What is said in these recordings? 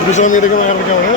குருசாமி எடுக்க இருக்காங்க.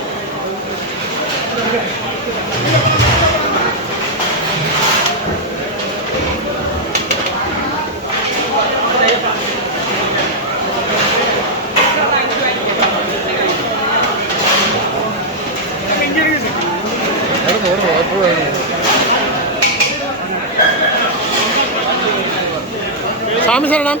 சாமி சரணம்,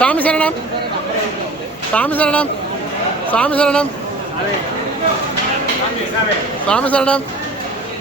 சாமி சரணம், சாமி சரணம், சாமி சரணம், சாமி சரணம்,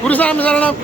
குருசாமி சரணம்.